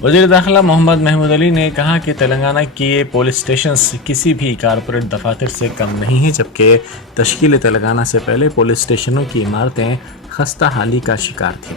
वज़ीर दाखिला मोहम्मद महमूद अली ने कहा कि तेलंगाना के पुलिस स्टेशन किसी भी कारपोरेट दफातर से कम नहीं हैं, जबकि तश्कील तेलंगाना से पहले पुलिस स्टेशनों की इमारतें खस्ता हाली का शिकार थीं।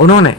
उन्होंने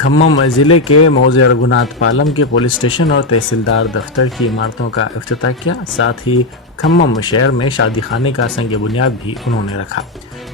खम्मम ज़िले के मौज़े रघुनाथ पालम के पुलिस स्टेशन और तहसीलदार दफ्तर की इमारतों का इफ्तिताह किया। साथ ही खम्मम शहर में शादी खाने का संग बुनियाद भी उन्होंने रखा।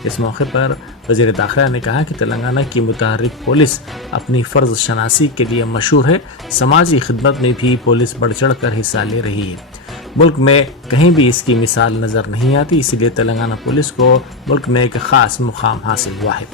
इस मौके पर वज़ीर दाखिला ने कहा कि तेलंगाना की मुतहर्रिक पुलिस अपनी फ़र्ज शनासी के लिए मशहूर है। समाजी खिदमत में भी पुलिस बढ़ चढ़ कर हिस्सा ले रही है। मुल्क में कहीं भी इसकी मिसाल नज़र नहीं आती, इसलिए तेलंगाना पुलिस को मुल्क में एक ख़ास मुकाम हासिल हुआ है।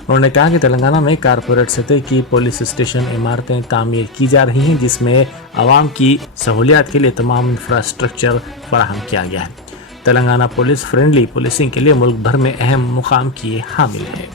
उन्होंने कहा कि तेलंगाना में कारपोरेट सतह की पुलिस स्टेशन इमारतें तामीर की जा रही हैं, जिसमें आवाम की सहूलियात के लिए तमाम इंफ्रास्ट्रक्चर फराहम किया गया है। तेलंगाना पुलिस फ्रेंडली पुलिसिंग के लिए मुल्क भर में अहम मुकाम की हामिल है।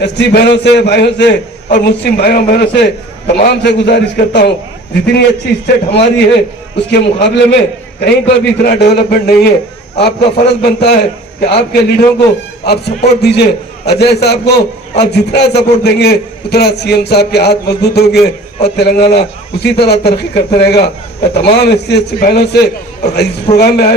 एसटी बहनों से, भाइयों से और मुस्लिम भाइयों बहनों से तमाम से गुजारिश करता हूँ, जितनी अच्छी स्टेट हमारी है उसके मुकाबले में कहीं पर भी इतना डेवलपमेंट नहीं है। आपका फर्ज बनता है कि आपके लीडरों को आप सपोर्ट दीजिए। अजय साहब को आप जितना सपोर्ट देंगे उतना सीएम साहब के हाथ मजबूत होंगे और तेलंगाना उसी तरह तरक्की करता रहेगा। मैं तमाम एससी बहनों से और इस प्रोग्राम में आए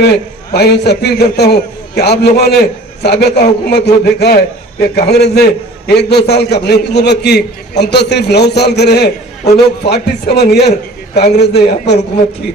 हुए भाइयों से अपील करता हूँ कि आप लोगों ने साबिका हुकूमत को देखा है कि कांग्रेस ने 1-2 साल का अपनी हुकूमत की, हम तो सिर्फ 9 साल करे हैं। वो लोग 47 ईयर कांग्रेस ने यहाँ पर हुकूमत की,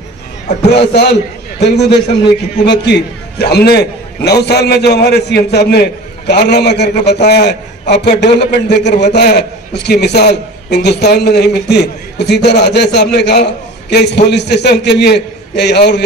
18 साल तेलुगु देशम ने हुकूमत की। हमने 9 साल में जो हमारे सीएम साहब ने कारनामा करके बताया है, आपका डेवलपमेंट देकर बताया है, उसकी मिसाल हिंदुस्तान में नहीं मिलती। उसी तरह अजय साहब ने कहा कि इस पुलिस स्टेशन के लिए और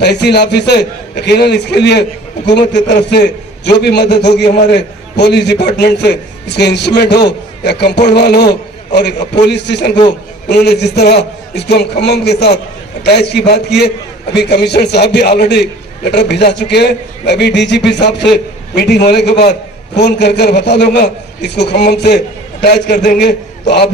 तहसील ऑफिस है, यकीनन इसके लिए हुकूमत की तरफ से जो भी मदद होगी हमारे पुलिस डिपार्टमेंट से, इसके इंस्ट्रूमेंट हो या कंपाउंड वाल हो और पुलिस स्टेशन को उन्होंने जिस तरह इसको हम खम्मम के साथ अटैच की बात की है, अभी कमिश्नर साहब भी ऑलरेडी लेटर भिजा चुके हैं। मैं भी डीजीपी साहब से मीटिंग होने के बाद फोन कर बता दूंगा, इसको खम्मम से अटैच कर देंगे तो आप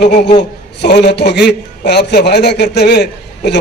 लोगों को सहूलत होगी। मैं आपसे वायदा करते हुए मुझे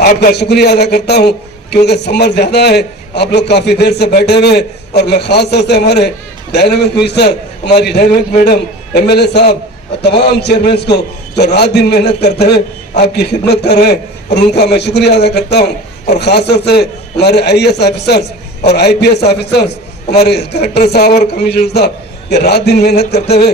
आपका शुक्रिया अदा करता हूँ, क्योंकि समर ज़्यादा है, आप लोग काफ़ी देर से बैठे हुए, और मैं ख़ास तौर से हमारे डायनामिक मिनिस्टर, हमारी डायनामिक मैडम, एमएलए साहब और तमाम चेयरमैन को जो रात दिन मेहनत करते हुए आपकी खिदमत कर रहे हैं, और उनका मैं शुक्रिया अदा करता हूँ। और ख़ास तौर से हमारे आईएएस ऑफिसर्स और आईपीएस ऑफिसर्स, हमारे कलेक्टर साहब और कमिश्नर साहब, ये रात दिन मेहनत करते हुए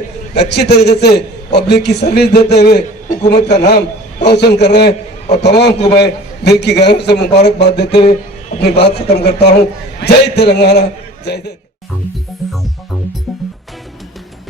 अच्छी तरीके से पब्लिक की सर्विस देते हुए हुकूमत का नाम रोशन कर रहे हैं। और तमाम को मैं दिल की गहराई से मुबारकबाद देते हुए अपनी बात खत्म करता हूँ। जय तेलंगाना, जय जय।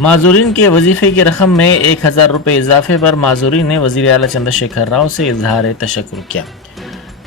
माजूरीन के वजीफे की रकम में 1000 रुपये इजाफे पर माजूरीन ने वज़ीर आला चंद्रशेखर राव से इजहार तशक्कुर किया।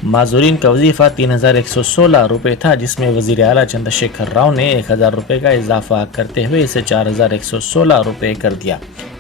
माजूरीन का वजीफा 3116 रुपये था, जिसमें वज़ीर आला चंद्रशेखर राव ने 1000 रुपये का इजाफा करते हुए इसे 4116 रुपये कर दिया।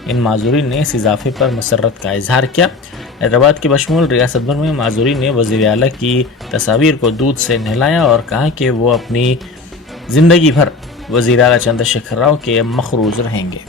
इन माजूरीन ने इस इजाफे पर मसरत का इजहार किया। हैदराबाद के बशमूल रियासत भर में माजूरीन ने वज़ीर आला की तस्वीर को दूध से नहलाया और कहा कि वो अपनी ज़िंदगी भर वज़ीर आला चंद्रशेखर राव के मखरूज रहेंगे।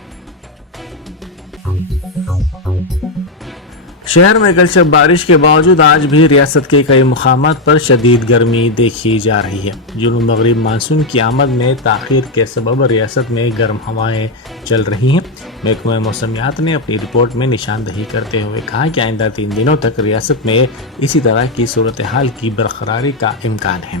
शहर में कल शब बारिश के बावजूद आज भी रियासत के कई मुकामात पर शदीद गर्मी देखी जा रही है। जुनूब मगरिब मानसून की आमद में ताख़ीर के सबब रियासत में गर्म हवाएं चल रही हैं। महकमा मौसमियात ने अपनी रिपोर्ट में निशानदही करते हुए कहा कि आइंदा 3 दिनों तक रियासत में इसी तरह की सूरत हाल की बरकरारी का इम्कान है।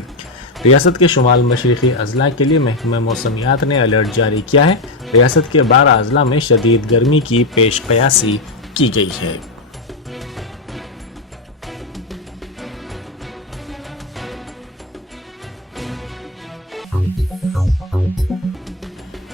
रियासत के शुमाल मशरिकी अजला के लिए महकमा मौसमियात ने अलर्ट जारी किया है। रियासत के 12 अजला में शदीद गर्मी की पेश कयासी की गई है।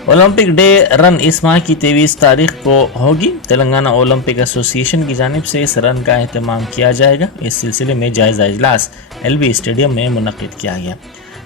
ओलंपिक डे रन इस माह की 23 तारीख को होगी। तेलंगाना ओलंपिक एसोसिएशन की जानिब से इस रन का एहतमाम किया जाएगा। इस सिलसिले में जायजा इजलास एलबी स्टेडियम में मुनक्किद किया गया।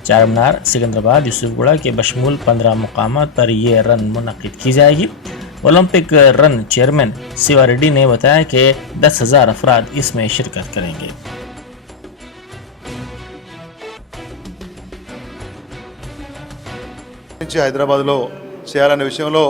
चारमीनार, सिकंदराबाद, यूसुफगुड़ा के बशमूल 15 मुकामात पर यह रन मुनक्किद की जाएगी। Olympic run chairman Shiva Reddy ने बताया कि 10,000 अफराद इसमें शिरकत करेंगे। హైదరాబాద్లో చేయాలనే విషయంలో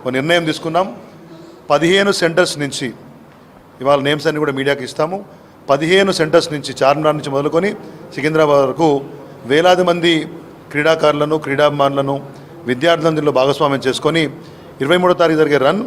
ఒక నిర్ణయం తీసుకున్నాం. 15 సెంటర్స్ నుంచి ఇవాళ నేమ్స్ అన్ని కూడా మీడియాకి ఇస్తాము. 15 సెంటర్స్ నుంచి చార్మినార్ నుంచి మొదలుకొని సికింద్రాబాద్ వరకు వేలాది మంది క్రీడాకారులను క్రీడాభిమానులను విద్యార్థులను దీనిలో భాగస్వామ్యం చేసుకొని 23వ తారీఖు జరిగే రన్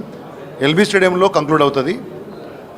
ఎల్బీ స్టేడియంలో కంక్లూడ్ అవుతుంది.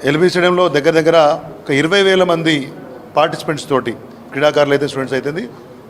ఎల్బీ స్టేడియంలో దగ్గర ఒక 20,000 మంది పార్టిసిపెంట్స్ తోటి క్రీడాకారులు అయితే స్టూడెంట్స్ అవుతుంది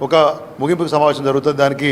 ఒక ముగింపు సమావేశం జరుగుతుంది. దానికి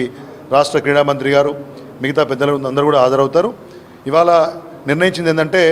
రాష్ట్ర క్రీడా మంత్రి గారు మిగతా పెద్దలు అందరూ కూడా హాజరవుతారు. ఇవాళ నిర్ణయించింది ఏంటంటే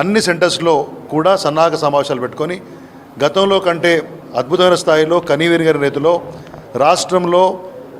అన్ని సెంటర్స్లో కూడా సన్నాహక సమావేశాలు పెట్టుకొని గతంలో కంటే అద్భుతమైన స్థాయిలో కనీవిరిగిన రీతిలో రాష్ట్రంలో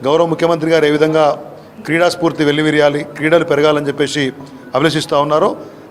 గౌరవ ముఖ్యమంత్రి గారు ఏ విధంగా క్రీడా స్ఫూర్తి వెల్లివిరియాలి, క్రీడలు పెరగాలని చెప్పేసి అభిలషిస్తూ ఉన్నారో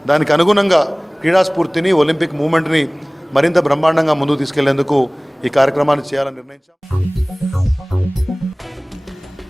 దానికి అనుగుణంగా క్రీడా స్ఫూర్తిని ఒలింపిక్ మూవ్మెంట్ని మరింత బ్రహ్మాండంగా ముందుకు తీసుకెళ్లేందుకు ఈ కార్యక్రమాన్ని చేయాలని నిర్ణయించాం.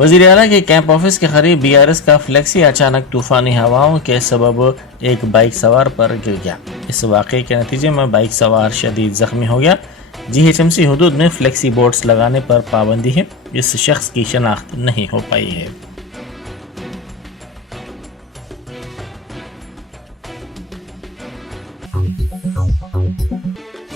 वज़ीर आला के कैंप ऑफिस के करीब BRS का फ्लेक्सी अचानक तूफानी हवाओं के सबब एक बाइक सवार पर गिर गया. इस वाक़े के नतीजे में बाइक सवार शदीद ज़ख्मी हो गया. GHMC हदूद में फ्लेक्सी बोर्ड्स लगाने पर पाबंदी है. इस शख्स की शनाख्त नहीं हो पाई है.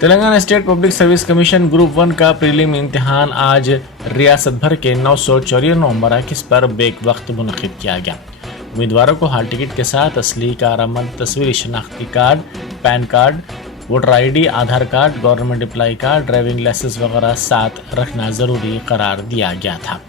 Telangana state public service commission group 1 का प्रीलिम इम्तिहान आज रियासत भर के 954 मराकज़ पर बेक वक्त मुनक़िद किया गया. उम्मीदवारों को हाल टिकट के साथ असली कारआमद, तस्वीरी शनाख्ती card, pan card, voter ID, Aadhaar card, government employ card, driving licence वगैरह साथ रखना ज़रूरी करार दिया गया था.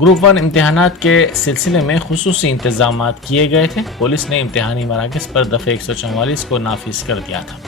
ग्रुप 1 इम्तिहानात के सिलसिले में खुसूसी इंतजाम किए गए थे. पुलिस ने इम्तिहानी मराकज़ पर दफ़े 144 को नाफिज कर दिया था.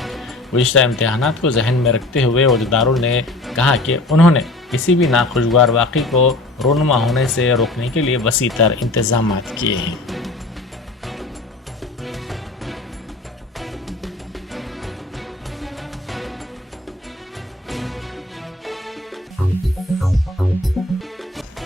गुज़िश्ता इम्तिहानात को जहन में रखते हुए अहदेदारों ने कहा कि उन्होंने किसी भी नाखुशगवार वाक़े को रोनुमा होने से रोकने के लिए वसीतर इंतजाम किए हैं.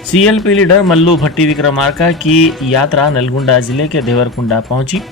CLP लीडर मल्लू भट्टी विक्रमार्का की यात्रा नलगुंडा जिले के देवरकुंडा पहुंची.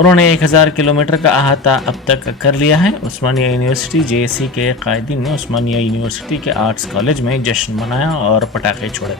उन्होंने 1000 किलोमीटर का अहाता अब तक कर लिया है. उस्मानिया यूनिवर्सिटी JSC के कायदीन ने उस्मानिया यूनिवर्सिटी के आर्ट्स कॉलेज में जश्न मनाया और पटाखे छोड़े.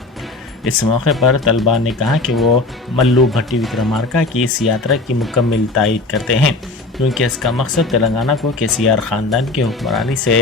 इस मौके पर तलबा ने कहा कि वो मल्लू भट्टी विक्रमार्का की इस यात्रा की मुकम्मल तायीद करते हैं क्योंकि इसका मकसद तेलंगाना को KCR ख़ानदान की हुक्मरानी से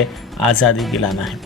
आज़ादी दिलाना है.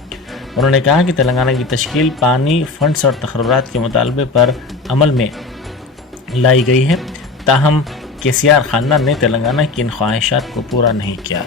उन्होंने कहा कि तेलंगाना की तश्कील पानी, फंड्स और तकर्रुरात के मुतालबे पर अमल में लाई गई है. ताहम KCR ख़ानदान ने तेलंगाना की इन ख्वाहिशात को पूरा नहीं किया.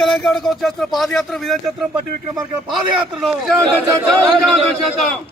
తెలంగాణకు వచ్చేస్తున్న పాదయాత్ర విజయచత్రం భట్టి విక్రమార్క పాదయాత్రలో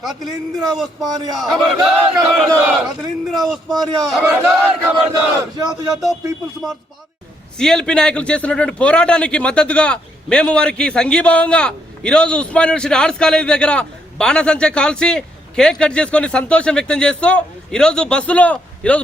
కదిలిందిరా ఉస్మానియా, కదిలిందిరా ఉస్మానియా, విజయాత యాదవ్ పీపుల్స్ మార్చ్. CLP నాయకులు చేస్తున్నటువంటి పోరాటానికి మద్దతుగా మేము వారికి సంఘీభావంగా ఈరోజు ఉస్మానియా యూనివర్సిటీ ఆర్ట్స్ కాలేజ్ దగ్గర బాణసంచ కాల్చి కేక్ కట్ చేసుకుని సంతోషం వ్యక్తం చేస్తూ ఈరోజు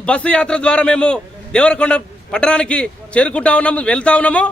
బస్సు యాత్ర ద్వారా మేము దేవరకొండ పట్టణానికి చేరుకుంటా ఉన్నాము, వెళ్తా ఉన్నాము.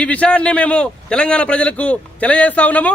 ఈ విషయాన్ని మేము తెలంగాణ ప్రజలకు తెలియజేస్తా ఉన్నాము.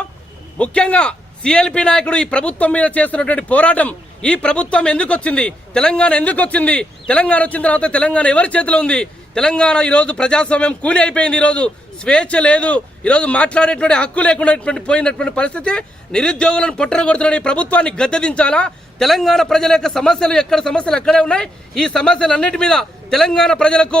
ముఖ్యంగా CLP నాయకుడు ఈ ప్రభుత్వం మీద చేస్తున్నటువంటి పోరాటం, ఈ ప్రభుత్వం ఎందుకు వచ్చింది, తెలంగాణ ఎందుకు వచ్చింది, తెలంగాణ వచ్చిన తర్వాత తెలంగాణ ఎవరి చేతిలో ఉంది, తెలంగాణ ఈరోజు ప్రజాస్వామ్యం కూలి అయిపోయింది, ఈరోజు స్వేచ్ఛ లేదు, ఈరోజు మాట్లాడేటువంటి హక్కు లేకుండా పోయినటువంటి పరిస్థితి, నిరుద్యోగులను పొట్టన కొడుతున్న ఈ ప్రభుత్వాన్ని గద్దెదించాలా, తెలంగాణ ప్రజల యొక్క సమస్యలు అక్కడే ఉన్నాయి. ఈ సమస్యలన్నిటి మీద తెలంగాణ ప్రజలకు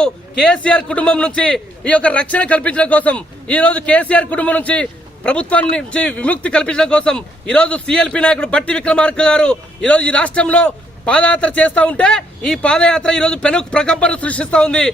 KCR కుటుంబం నుంచి ఈ యొక్క రక్షణ కల్పించడం కోసం, ఈ రోజు KCR కుటుంబం నుంచి ప్రభుత్వాన్ని నుంచి విముక్తి కల్పించడం కోసం ఈరోజు CLP నాయకుడు భట్టి విక్రమార్క గారు ఈరోజు ఈ రాష్ట్రంలో పాదయాత్ర చేస్తూ ఉంటే ఈ పాదయాత్ర ఈరోజు పెను ప్రకంపన సృష్టిస్తూ ఉంది.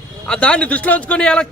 దాన్ని దృష్టిలో ఉంచుకుని అలా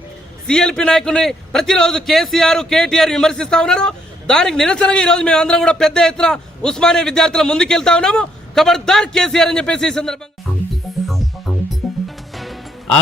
CLP నాయకుని ప్రతిరోజు KCR, KTR విమర్శిస్తా ఉన్నారు. దానికి నిరసనగా ఈరోజు మేము అందరం కూడా పెద్ద ఎత్తున ఉస్మానియా విద్యార్థుల ముందుకెళ్తా ఉన్నాము. ఖబర్దార్ KCR అని చెప్పేసి ఈ సందర్భంగా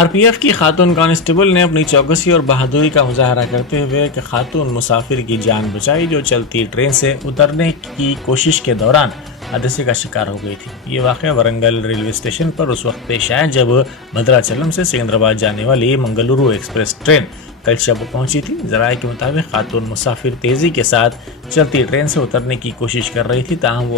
RPF की खातून कांस्टेबल ने अपनी चौकसी और बहादुरी का मुजाहरा करते हुए एक खातून मुसाफिर की जान बचाई जो चलती ट्रेन से उतरने की कोशिश के दौरान हादसे का शिकार हो गई थी. ये वाक़या वरंगल रेलवे स्टेशन पर उस वक्त पेश आया जब भद्राचलम से सिकंदराबाद जाने वाली मंगलुरु एक्सप्रेस ट्रेन कल शब पहुंची थी. जराये के मुताबिक खातून मुसाफिर तेज़ी के साथ चलती ट्रेन से उतरने की कोशिश कर रही थी. ताहम वो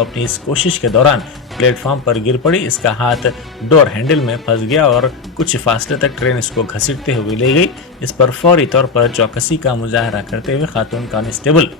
अपनी इस कोशिश के दौरान प्लेटफॉर्म पर गिर पड़ी. इसका हाथ डोर हैंडल में फंस गया और कुछ फासले तक ट्रेन इसको घसीटते हुए ले गई. इस पर फौरी तौर पर चौकसी का मुजाहरा करते हुए खातून कांस्टेबल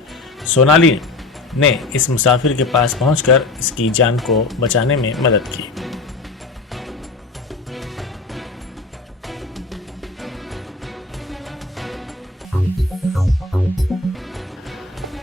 सोनाली ने इस मुसाफिर के पास पहुंचकर इसकी जान को बचाने में मदद की.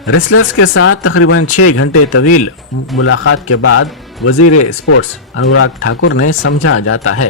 रेसलर्स के साथ तकरीबन 6 घंटे तवील मुलाकात के बाद वजीर स्पोर्ट्स अनुराग ठाकुर ने समझा जाता है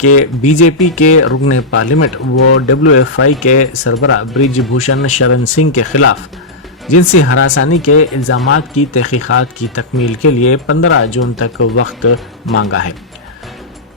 कि बीजेपी के रुकने पार्लियामेंट व WFI के सरबरा ब्रिजभूषण शरण सिंह के खिलाफ जिनसी हरासानी के इल्जामात की तहकीकात की तकमील के लिए 15 जून तक वक्त मांगा है।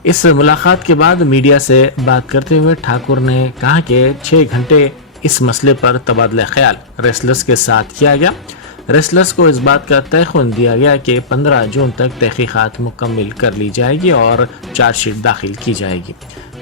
इस मुलाकात के बाद मीडिया से बात करते हुए ठाकुर ने कहा कि 6 घंटे इस मसले पर तबादला ख्याल रेसलर्स के साथ किया गया। रेसलर्स को इस बात का तयखुन दिया गया कि 15 जून तक तहकीकात मुकम्मल कर ली जाएगी और चार्जशीट दाखिल की जाएगी।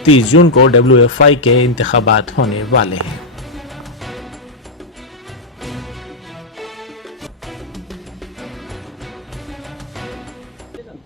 30 जून को WFI के इंतखाबात होने वाले हैं।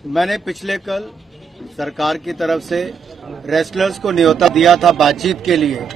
मैंने पिछले कल सरकार की तरफ से रेसलर्स को न्योता दिया था बातचीत के लिए।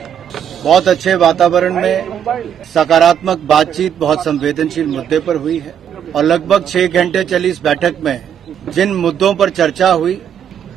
बहुत अच्छे वातावरण में सकारात्मक बातचीत बहुत संवेदनशील मुद्दे पर हुई है और लगभग 6 घंटे चली इस बैठक में जिन मुद्दों पर चर्चा हुई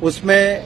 उसमें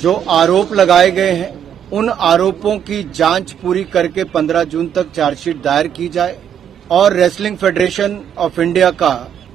जो आरोप लगाए गए हैं उन आरोपों की जांच पूरी करके 15 जून तक चार्जशीट दायर की जाए और रेसलिंग फेडरेशन ऑफ इंडिया का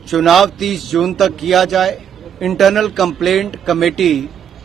चुनाव 30 जून तक किया जाए। Internal complaint committee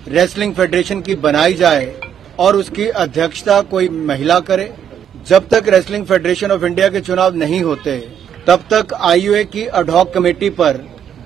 wrestling federation की बनाई जाए और उसकी अध्यक्षता कोई महिला करे। जब तक रेसलिंग फेडरेशन ऑफ इंडिया के चुनाव नहीं होते तब तक IUA की एडहॉक कमेटी पर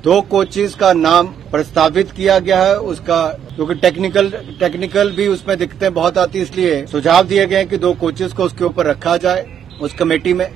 2 कोचेस का नाम प्रस्तावित किया गया है। उसका क्योंकि टेक्निकल भी उसमें दिक्कतें बहुत आती है, इसलिए सुझाव दिए गए हैं कि 2 कोचेस को उसके ऊपर रखा जाए उस कमेटी में।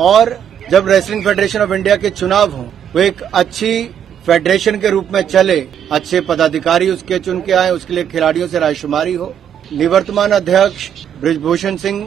और जब रेसलिंग फेडरेशन ऑफ इंडिया के चुनाव हों वो एक अच्छी फेडरेशन के रूप में चले, अच्छे पदाधिकारी उसके चुन के आए, उसके लिए खिलाड़ियों से रायशुमारी हो। निवर्तमान अध्यक्ष ब्रिजभूषण सिंह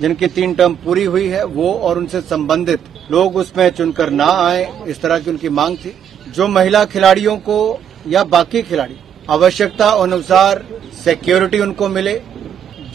जिनकी 3 टर्म पूरी हुई है वो और उनसे संबंधित लोग उसमें चुनकर ना आए, इस तरह की उनकी मांग थी। जो महिला खिलाड़ियों को या बाकी खिलाड़ी आवश्यकता अनुसार सिक्योरिटी उनको मिले।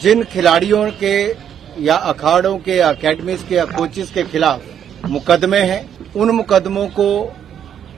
जिन खिलाड़ियों के या अखाड़ों के या अकेडमीज के या कोचेस के खिलाफ मुकदमे हैं उन मुकदमों को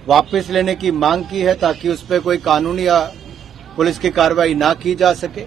वापस लेने की मांग की है ताकि उस पर कोई कानूनी या पुलिस की कार्रवाई ना की जा सके।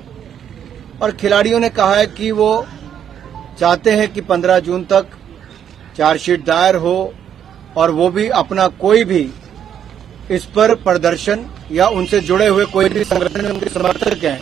और खिलाड़ियों ने कहा है कि वो चाहते हैं कि 15 जून तक चार्जशीट दायर हो और वो भी अपना कोई भी इस पर प्रदर्शन या उनसे जुड़े हुए कोई भी संगठन उनके समर्थक हैं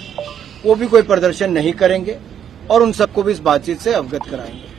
वो भी कोई प्रदर्शन नहीं करेंगे और उन सबको भी इस बातचीत से अवगत कराएंगे।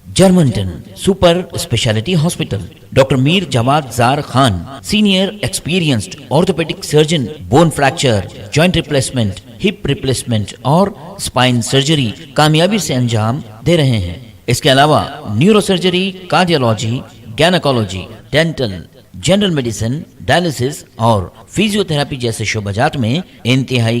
Germanten super speciality hospital, doctor Mir Jawad Zar Khan, senior experienced orthopaedic surgeon, bone fracture, joint replacement, hip replacement और स्पाइन सर्जरी कामयाबी से अंजाम दे रहे हैं। इसके अलावा neuro surgery, cardiology, gynaecology, dental, general medicine, dialysis और फिजियोथेरेपी जैसे शोबाजात में इंतहाई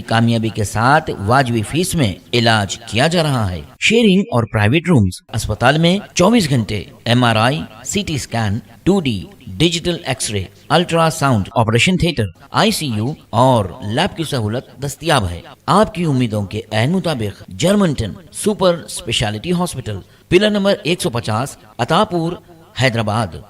कामयाबी के साथ वाजबी फीस में इलाज किया जा रहा है। शेयरिंग और प्राइवेट रूम्स, अस्पताल में 24 घंटे MRI, CT scan, 2D digital x ray, ultrasound, operation theatre, ICU और लैब की सहूलत दस्तयाब है। आपकी उम्मीदों के ऐन मुताबिक Germanten super speciality hospital, pillar number 150, Attapur, Hyderabad.